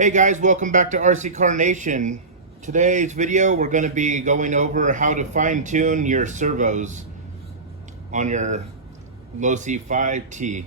Hey guys, welcome back to RC Car Nation. Today's video we're going to be going over how to fine-tune your servos on your Losi 5T.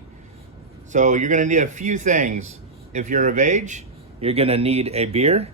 So you're going to need a few things. If you're of age, you're going to need a beer,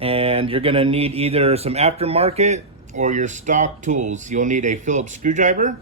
and you're going to need either some aftermarket or your stock tools. You'll need a Phillips screwdriver,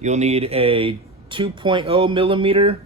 you'll need a 2.0 millimeter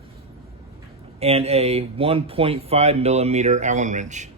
and a 1.5 millimeter Allen wrench,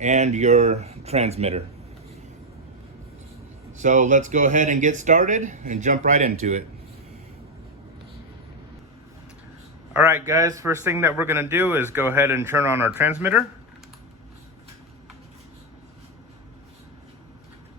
and your transmitter. So let's go ahead and get started and jump right into it. All right guys, first thing that we're gonna do is go ahead and turn on our transmitter,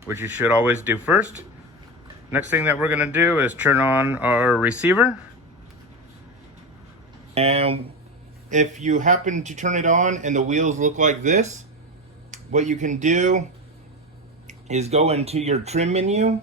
which you should always do first. Next thing that we're gonna do is turn on our receiver. And if you happen to turn it on and the wheels look like this, what you can do is go into your trim menu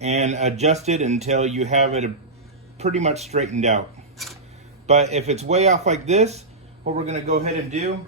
and adjust it until you have it pretty much straightened out. But if it's way off like this, what we're going to go ahead and do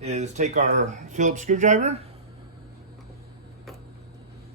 is take our Phillips screwdriver,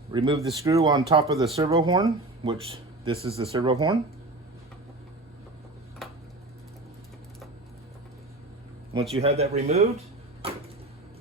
remove the screw on top of the servo horn, which this is the servo horn. Once you have that removed,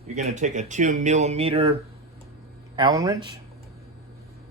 you're going to take a 2 millimeter Allen wrench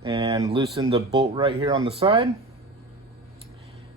and loosen the bolt right here on the side.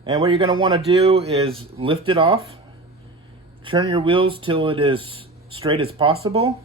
And what you're going to want to do is lift it off, turn your wheels till it is straight as possible,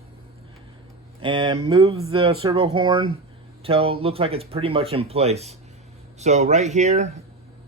and move the servo horn till it looks like it's pretty much in place. So right here,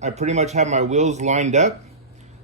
I pretty much have my wheels lined up.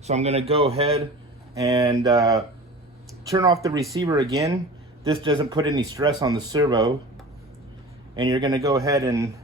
So I'm going to go ahead and turn off the receiver again. This doesn't put any stress on the servo. And you're going to go ahead and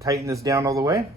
tighten this down all the way.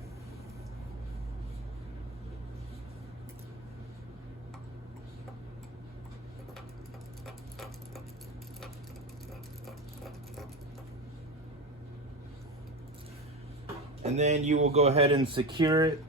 And then you will go ahead and secure it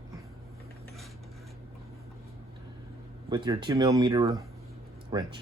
with your 2 millimeter wrench.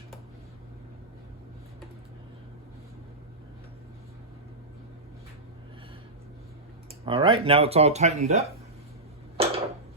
All right, now it's all tightened up.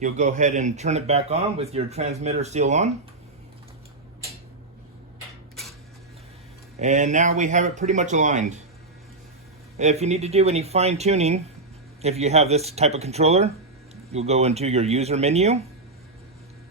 You'll go ahead and turn it back on with your transmitter seal on. And now we have it pretty much aligned. If you need to do any fine tuning, if you have this type of controller, you'll go into your user menu.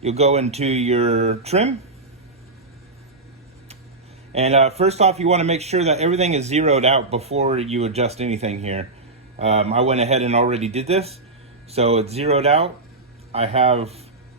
You'll go into your trim. And first off, you want to make sure that everything is zeroed out before you adjust anything here. I went ahead and already did this. So it's zeroed out. I have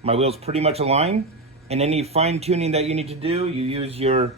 my wheels pretty much aligned. And any fine tuning that you need to do, you use your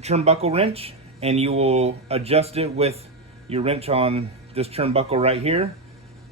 turnbuckle wrench and you will adjust it with your wrench on this turnbuckle right here,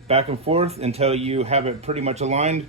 back and forth until you have it pretty much aligned.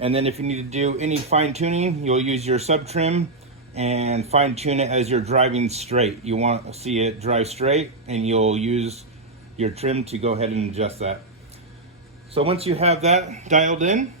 And then if you need to do any fine tuning, you'll use your sub trim and fine tune it as you're driving straight. You want to see it drive straight, and you'll use your trim to go ahead and adjust that. So once you have that dialed in,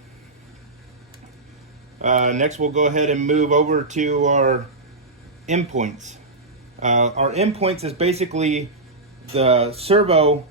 next we'll go ahead and move over to our endpoints. Our endpoints is basically the servo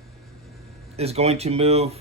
is going to move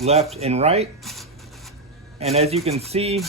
left and right. And as you can see,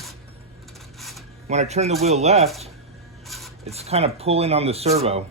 when I turn the wheel left, it's kind of pulling on the servo.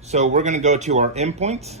So we're going to go to our endpoints,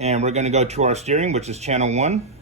and we're going to go to our steering, which is channel 1.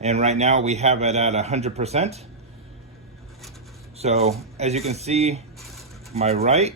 And right now we have it at 100%. So as you can see, my right,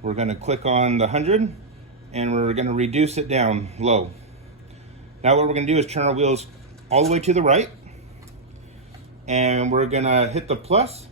we're going to click on the 100, and we're going to reduce it down low. Now what we're going to do is turn our wheels all the way to the right, and we're gonna hit the plus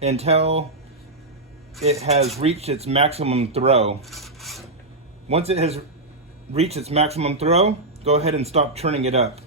until it has reached its maximum throw. Once it has reached its maximum throw, go ahead and stop turning it up.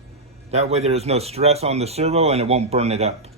That way there's no stress on the servo and it won't burn it up.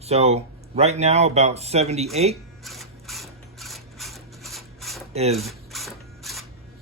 So right now about 78 is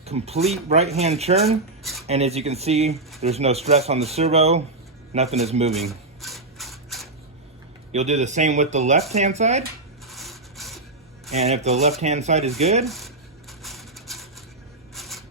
complete right hand turn. And as you can see, there's no stress on the servo, nothing is moving. You'll do the same with the left-hand side. And if the left-hand side is good,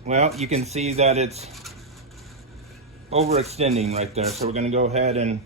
well, you can see that it's overextending right there. So we're going to go ahead and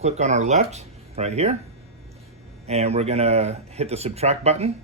click on our left right here. And we're going to hit the subtract button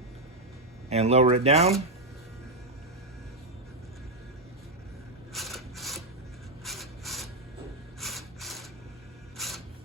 and lower it down.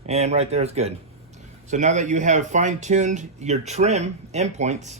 And right there is good. So now that you have fine-tuned your trim endpoints,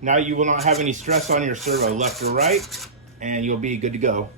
now you will not have any stress on your servo left or right, and you'll be good to go.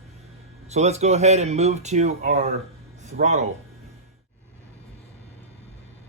So let's go ahead and move to our throttle.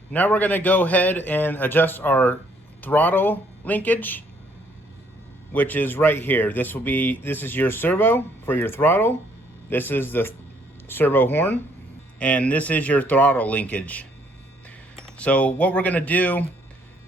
Now we're gonna go ahead and adjust our throttle linkage, which is right here. This is your servo for your throttle. This is the servo horn. And this is your throttle linkage. So what we're gonna do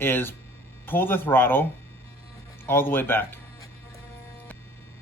is pull the throttle all the way back.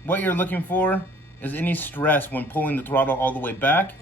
What you're looking for is any stress when pulling the throttle all the way back,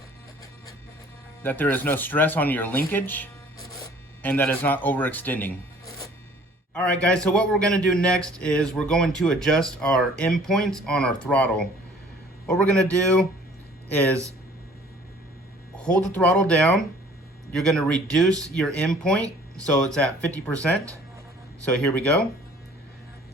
that there is no stress on your linkage, and that it's not overextending. All right guys, so what we're gonna do next is we're going to adjust our endpoints on our throttle. What we're gonna do is hold the throttle down. You're gonna reduce your endpoint so it's at 50%. So here we go.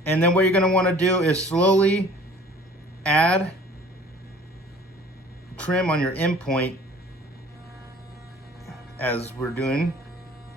And then what you're gonna wanna do is slowly add trim on your endpoint as we're doing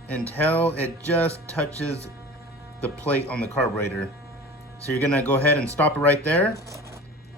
until it just touches the plate on the carburetor. So you're gonna go ahead and stop it right there,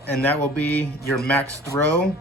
and that will be your max throw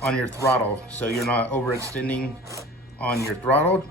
on your throttle, so you're not overextending on your throttle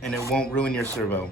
and it won't ruin your servo.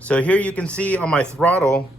So here you can see on my throttle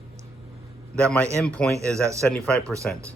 that my endpoint is at 75%.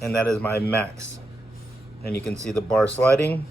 And that is my max. And you can see the bar sliding.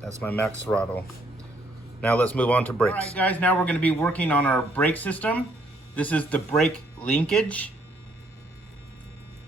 That's my max throttle. Now let's move on to brakes. All right guys, now we're gonna be working on our brake system. This is the brake linkage.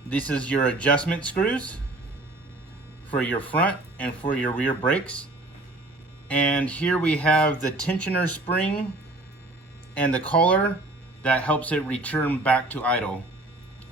This is your adjustment screws for your front and for your rear brakes. And here we have the tensioner spring and the collar that helps it return back to idle.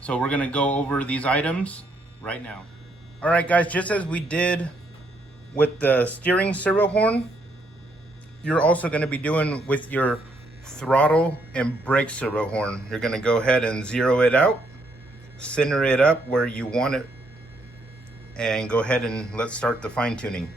So we're gonna go over these items right now. All right guys, just as we did with the steering servo horn, you're also gonna be doing with your throttle and brake servo horn. You're gonna go ahead and zero it out, center it up where you want it, and go ahead and let's start the fine tuning.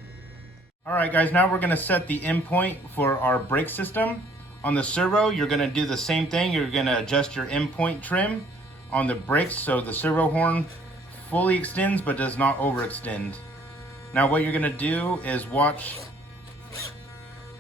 All right guys, now we're gonna set the endpoint for our brake system. On the servo, you're gonna do the same thing. You're gonna adjust your endpoint trim on the brakes so the servo horn fully extends but does not overextend. Now what you're gonna do is watch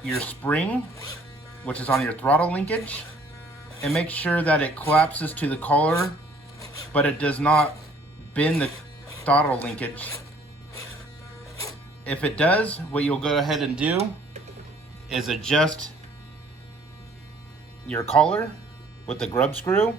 your spring, which is on your throttle linkage, and make sure that it collapses to the collar, but it does not bend the throttle linkage. If it does, what you'll go ahead and do is adjust your collar with the grub screw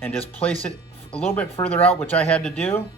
and just place it a little bit further out, which I had to do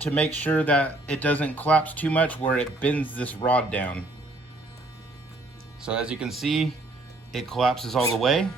to make sure that it doesn't collapse too much where it bends this rod down. So as you can see, it collapses all the way,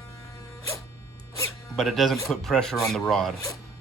but it doesn't put pressure on the rod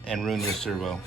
and ruin your servo.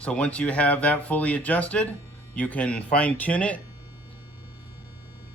So once you have that fully adjusted, you can fine tune it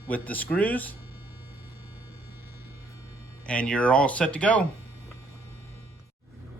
with the screws and you're all set to go.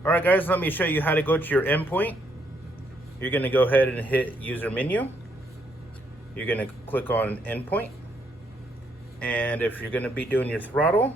All right guys, let me show you how to go to your endpoint. You're gonna go ahead and hit user menu. You're gonna click on endpoint. And if you're gonna be doing your throttle,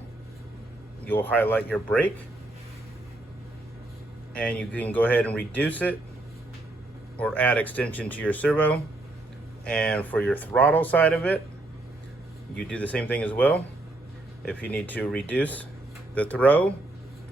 you'll highlight your brake. And you can go ahead and reduce it or add extension to your servo. And for your throttle side of it, you do the same thing as well. If you need to reduce the throw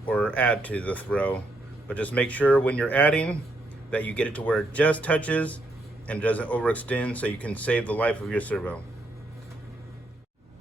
or add to the throw, but just make sure when you're adding that you get it to where it just touches and doesn't overextend so you can save the life of your servo.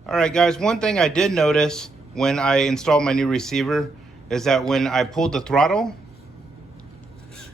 All right guys, one thing I did notice when I installed my new receiver is that when I pulled the throttle,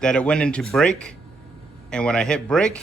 that it went into brake, and when I hit brake,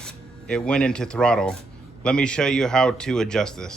it went into throttle. Let me show you how to adjust this.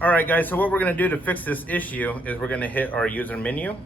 All right, guys, so what we're gonna do to fix this issue is we're gonna hit our user menu.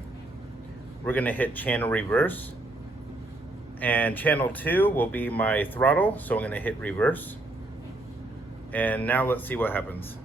We're gonna hit channel reverse, and channel 2 will be my throttle, so I'm gonna hit reverse. And now let's see what happens.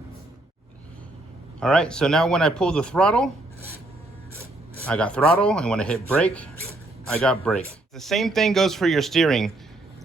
All right, so now when I pull the throttle, I got throttle, and when I hit brake, I got brake. The same thing goes for your steering.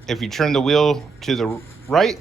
If you turn the wheel to the right,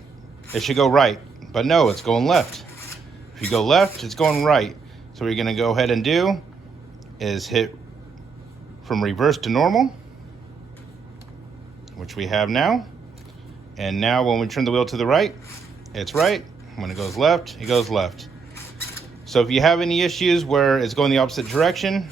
it should go right, but no, it's going left. If you go left, it's going right. So what you're gonna go ahead and do is hit from reverse to normal, which we have now. And now when we turn the wheel to the right, it's right. When it goes left, it goes left. So if you have any issues where it's going the opposite direction,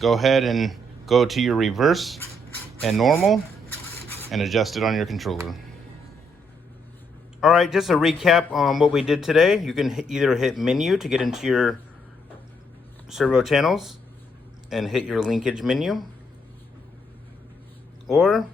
go ahead and go to your reverse and normal and adjust it on your controller. All right, just a recap on what we did today. You can either hit menu to get into your servo channels and hit your linkage menu, or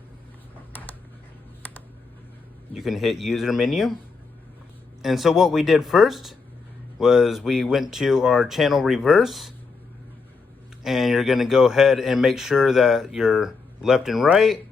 you can hit user menu. And so what we did first was we went to our channel reverse, and you're gonna go ahead and make sure that your left and right,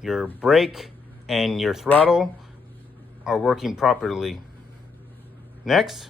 your brake, and your throttle are working properly. Next,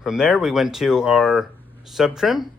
from there we went to our sub trim,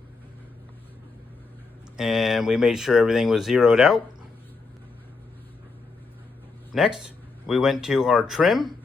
and we made sure everything was zeroed out. Next, we went to our trim.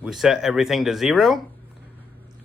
We set everything to 0.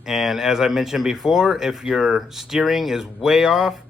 And as I mentioned before, if your steering is way off,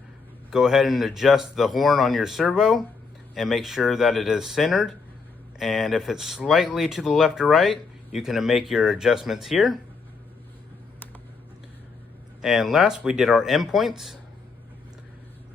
go ahead and adjust the horn on your servo and make sure that it is centered. And if it's slightly to the left or right, you can make your adjustments here. And last, we did our endpoints,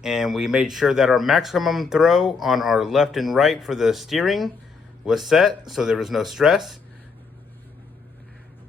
and we made sure that our maximum throw on our left and right for the steering was set, so there was no stress.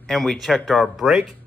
And we checked our brake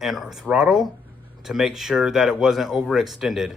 and our throttle to make sure that it wasn't overextended.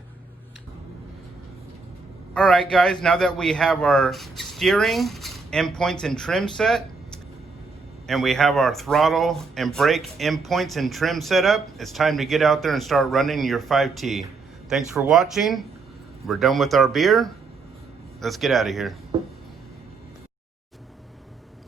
All right, guys, now that we have our steering, endpoints, and trim set, and we have our throttle and brake endpoints and trim set up, it's time to get out there and start running your 5T. Thanks for watching. We're done with our beer. Let's get out of here.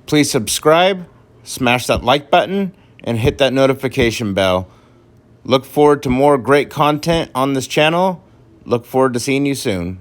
Please subscribe, smash that like button, and hit that notification bell. Look forward to more great content on this channel. Look forward to seeing you soon.